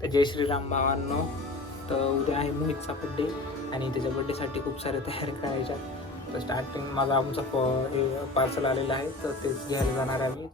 तर जय श्रीराम भावांनो. तर उद्या आहे मोहितचा बड्डे आणि त्याच्या बड्डेसाठी खूप सारे तयारी करायच्या. तर स्टार्टिंग माझा आमचा हे पार्सल आलेलं आहे, तर तेच घ्यायला जाणार आहे आम्ही.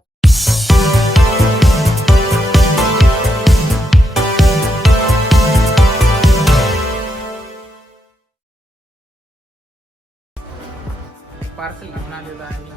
पार्सल घेऊन आलेलं आहे.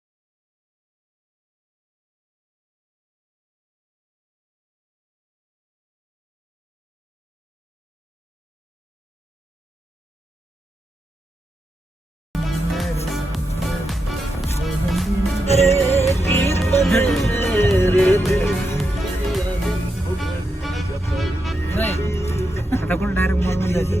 आता कोण डायरेक्ट मॉल मध्ये जायचं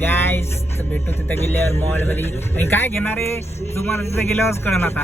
गाईस. तर भेटू तिथं गेल्यावर मॉल मध्ये. आणि काय घेणार आहे तुम्हाला तिथे गेल्यावरच कळण. आता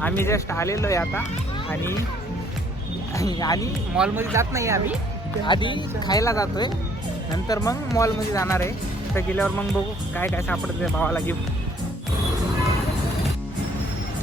आम्ही जस्ट आलेलो आहे आता. आणि मॉलमध्ये जात नाही आम्ही, आधी खायला जातोय, नंतर मग मॉलमध्ये जाणार आहे. तिथं गेल्यावर मग बघू काय काय सापडतं भावाला गिफ्ट.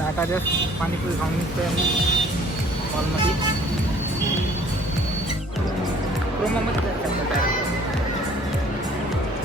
आता जस्ट पाणीपुरी खाऊन निघतोय आम्ही मॉलमध्ये. क्रोमामध्ये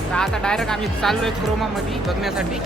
तर आता डायरेक्ट आम्ही चाललो आहे क्रोमामध्ये बघण्यासाठी.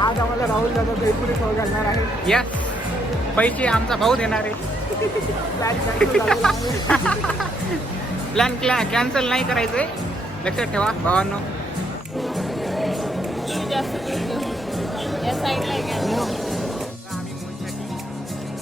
आज आम्हाला राहुल दादा दहीपुरी खाऊ घालणार आहे. यस, पैसे आमचा भाऊ देणार आहे. प्लॅन कॅन्सल नाही करायचंय, लक्षात ठेवा भावांनो.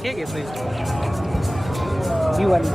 हे घेतोय दिवाळी.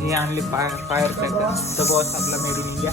हे आणले फायर क्रॅकर, द बॉस आपला मेड इन इंडिया.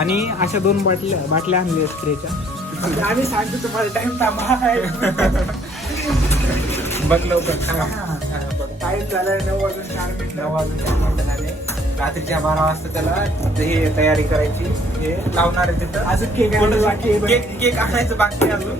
आणि अशा 2 बाटल्या आणल्या स्प्रेच्या. आम्ही सांगतो तुम्हाला टाइम थांबा. बघ लवकर टाइम झालाय 9:04 झाले. रात्रीच्या 12 वाजता त्याला हे तयारी करायची. हे लावणार आहे तिथं. अजून केक आणायचं बाकी. अजून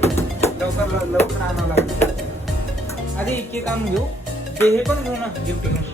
लवकर आणावं लागेल. आधी केक आणून घेऊ. ते हे पण घेऊ ना गिफ्ट घेऊन.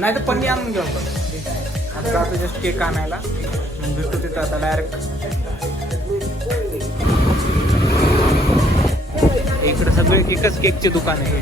नाही तर पन्नी आणून घेऊ आपण. आता जातो जस्ट केक आणायला. भेटतो तिथं आता डायरेक्ट. इकडे सगळे एकच केकचे दुकान आहे.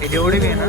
हे जेवढे भी आहे ना,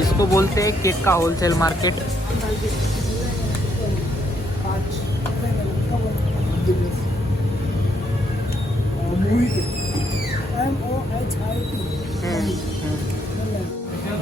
इसको बोलते हैं केक का होलसेल मार्केट.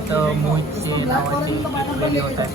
तर मोहितची नावाची होत आहे.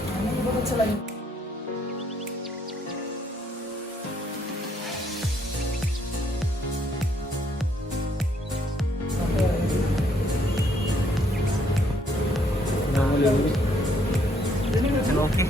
Okay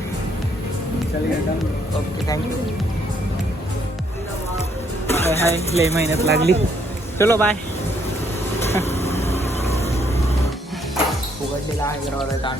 okay thank you. हाय लय मेहनत लागली. चलो बाय. उघडलेला आहे दरवाजा.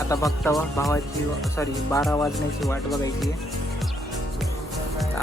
आता बघता भावाची 12 वाजण्याची वाट बघायची आहे.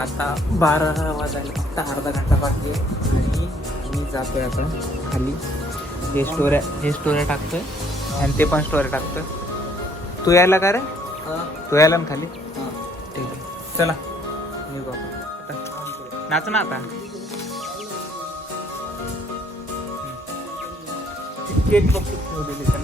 आता 12 वाजायला फक्त अर्धा घंटा बाकी आहे आणि मी जातोय आता खाली. जे स्टोऱ्या टाकतोय आणि ते पण स्टोऱ्या टाकतोय. तू यायला का रे? तू यायला ना खाली? ठीक आहे चला निघू आपण. नाचू ना आता. केक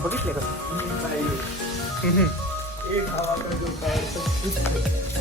बघितले का?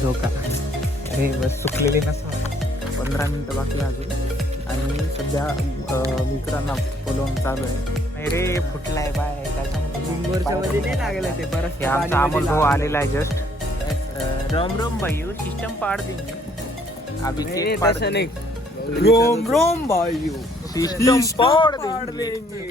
झोका अरे बस सुकलेले नसा. 15 मिनिटं बाकी अजून आणि सध्या मित्रांना बोलवून चालू आहे. नाही रे फुटलाय बाय त्याच्यामध्ये लागलं ते बरं. आमचा अमोल भाऊ आलेला आहे जस्ट. रोम रोम भाई सिस्टम पाड देंगे अभी. केक पाड देंगे. रोम रोम भाई सिस्टम पाड देंगे.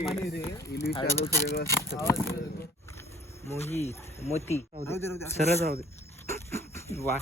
मोहित मोती सरळ राहू दे. वा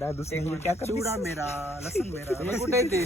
दादू क्या कर चूड़ा मेरा लसन मेरा कुठे ते.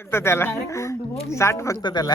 फक्त त्याला 60 फक्त त्याला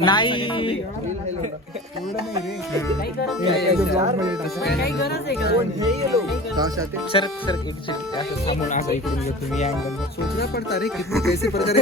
नाही. सर सर एक असं सामून असं इकडून घेतो मी. अँगल सोचना पड़ता रे कितने कैसे प्रकारे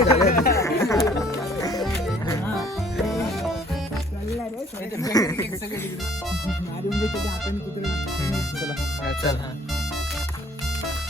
चल.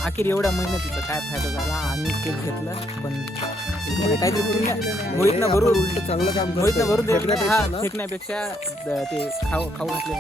अखेर एवढ्या मेहनतीचा काय फायदा झाला. आम्ही केक घेतला पण काहीतरी मोहितनं भरून उलट चांगलं काम मोहितनं भरून फेकण्यापेक्षा ते खाऊ घातले.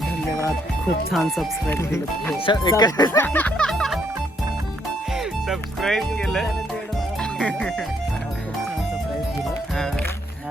धन्यवाद. खूप छान सबस्क्राईब केलं. सबस्क्राईब केलं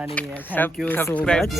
आणि थँक्यू सो मच.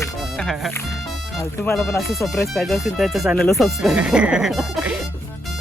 तुम्हाला पण असं सरप्राईज पाहिजे असेल त्याच्या चॅनलला सबस्क्राईब.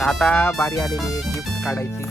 आता बारी आलेली आहे गिफ्ट काढायची.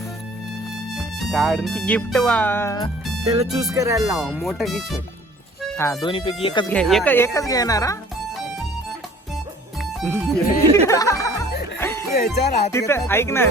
काढून की गिफ्ट वा त्याला चूज करायला लावा मोठा की छोटा. हा दोन्ही पैकी एकच एकच घेणार. तिथं ऐक ना.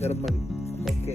गरम पाणी. ओके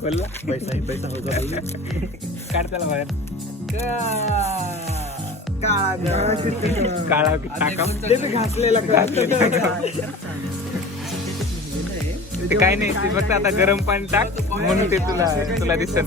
कोल्हा पैसा होगा. काढताला बाहेर काळा टाका घासलेला ते काय नाही. ते फक्त आता गरम पाणी टाक म्हणून ते तुला दिसत.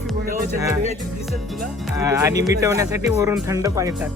आणि मिटवण्यासाठी वरून थंड पाणी टाक.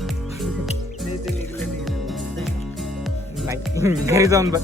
नाही घरी जाऊन बघ.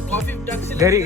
घरी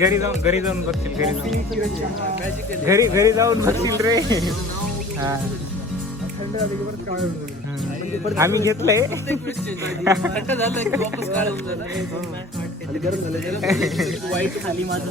जाऊन बघशील. घरी जाऊन बघशील रे. हा आम्ही घेतलंय. वाईट खाली माझं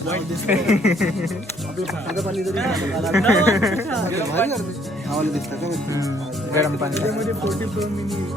गरम पाणी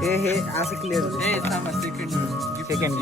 हे असं क्लिअर. सेकंड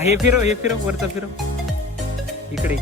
हे फिरव वरचं फिरव. इकडे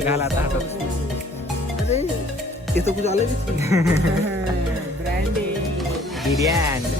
घाला आता हातात. ते तो कुछ अलग बिर्याणी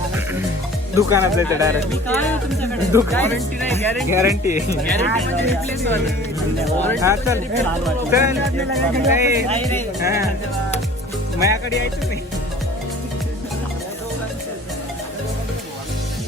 दुकानात जायचं डायरेक्ट. दुकान गॅरंटी. हा चल चल. माझ्याकडे यायचं नाही.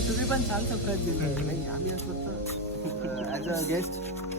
तुम्ही पण छान सरप्राईज दिलं. आम्ही ऍज अ गेस्ट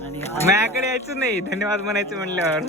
आणि माझ्याकडे यायचं नाही, धन्यवाद म्हणायचं म्हणल्यावर.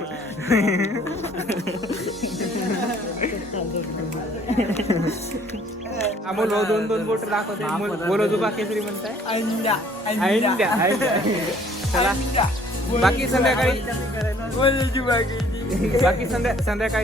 अमोल भाऊ 2-2 बोट दाखवते. बोलोजुबा केसरी म्हणताय. चला बाकी संध्याकाळी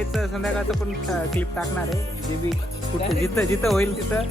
संध्याकाळचं पण क्लिप टाकणार आहे. जे बी कुठं जिथं होईल तिथं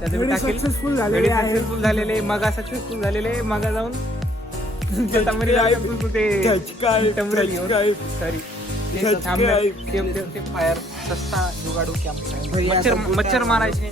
त्याचं टाकेल. सक्सेसफुल झालेले मगा सक्सेसफुल झालेले मगा जाऊन फायर सस्ता जुगाडू कॅम्प. मच्छर मारायची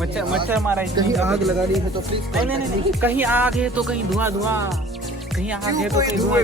मच्छर मारायची. आग लगानी है तो प्लीज. नहीं, कहीं आग है तो कहीं धुआं, कहीं आग है तो कहीं धुआं.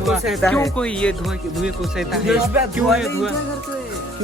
क्यों कोई ये धुएं को सहता है?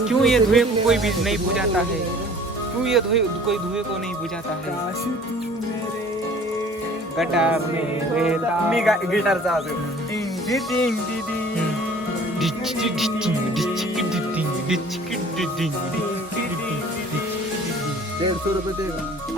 क्यों ये धुएं को कोई भी नहीं बुझाता है? क्यों ये कोई धुएं को नहीं बुझाता है? गटार में रहता. मी गिटारचा आवाज.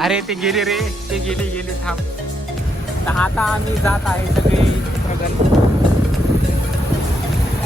अरे ते गेले रे, ते गेले थांब. तर आता आम्ही जात आहे सगळे.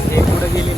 हे पुढे गेले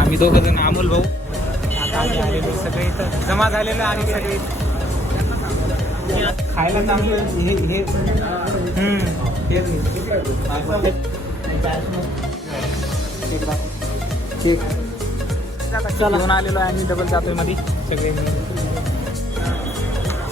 आम्ही दोघं जण, अमोल भाऊ. आता आम्ही आलेलो सगळे इथं जमा झालेलो आणि सगळे खायला चांगलं. घेऊन आलेलो आहे आम्ही. डबल जातोय मध्ये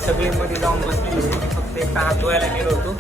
सगळे मध्ये जाऊन बसलेलो. फक्त एकटा हात धुवायला गेलो होतो.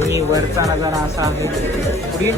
मी वरचा नजारा असा आहे. पुढे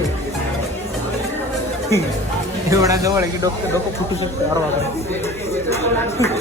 एवढा जवळ आहे की डोकं फुटू शकतो.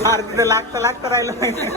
अरे तिथं लागतं राहिलं पाहिजे.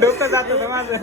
डोकं जात होतं माझं.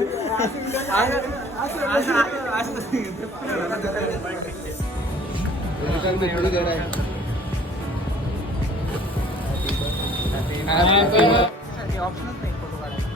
ऑप्शनच नाही फोटो काढायला.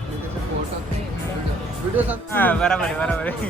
बरोबर आहे.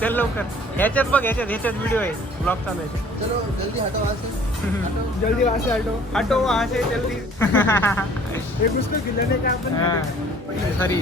चल लवकर. ह्याच्यात बघ, ह्याच्यात व्हिडिओ आहे. ब्लॉग चालू आहे. चलो जल्दी हटो वहाँ से. जल्दी वहाँ से हटो वहाँ से जल्दी. एक उसको खिलाने का अपन. सॉरी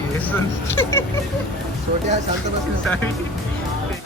छोट्या शांत बस. सॉरी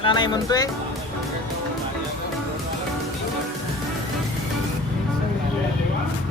मला नाही म्हणतोय.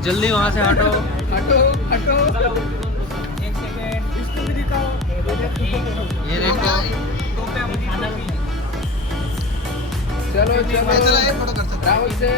जल्दी वहाँ से हटो. एक सेकंड. इसको भी दिखाओ. ये देखो. चलो फोटो कर सकते. राहुल से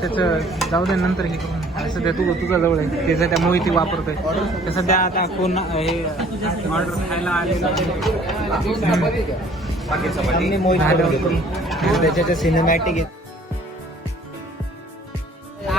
त्याचं जाऊ दे, नंतर हे करून. सध्या तुझा जवळ आहे ते सध्या मोहिती वापरतोय. ते सध्या आता कोण हे ऑर्डर खायला आलेलं त्याच्या सिनेमॅटिक.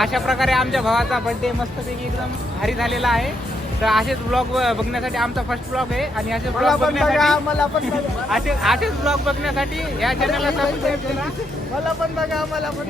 अशा प्रकारे आमच्या भावाचा बर्थडे मस्तपैकी एकदम भारी झालेला आहे. तर असेच ब्लॉग बघण्यासाठी आमचा फर्स्ट ब्लॉग आहे. आणि असेच ब्लॉग बघण्यासाठी असेच ब्लॉग बघण्यासाठी या चॅनलला सबस्क्राईब करा. मला पण बघा.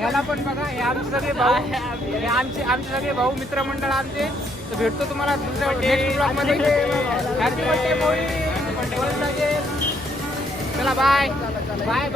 याला पण बघा. हे आमचे सगळे भाऊ, हे आमचे सगळे भाऊ मित्रमंडळ आमचे. तर भेटतो तुम्हाला दुसऱ्या नेक्स्ट ब्लॉग मध्ये. Happy birthday Mohit. चला बाय यार. बाय.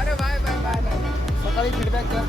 अरे बाय. सकाळी फीडबॅक कर.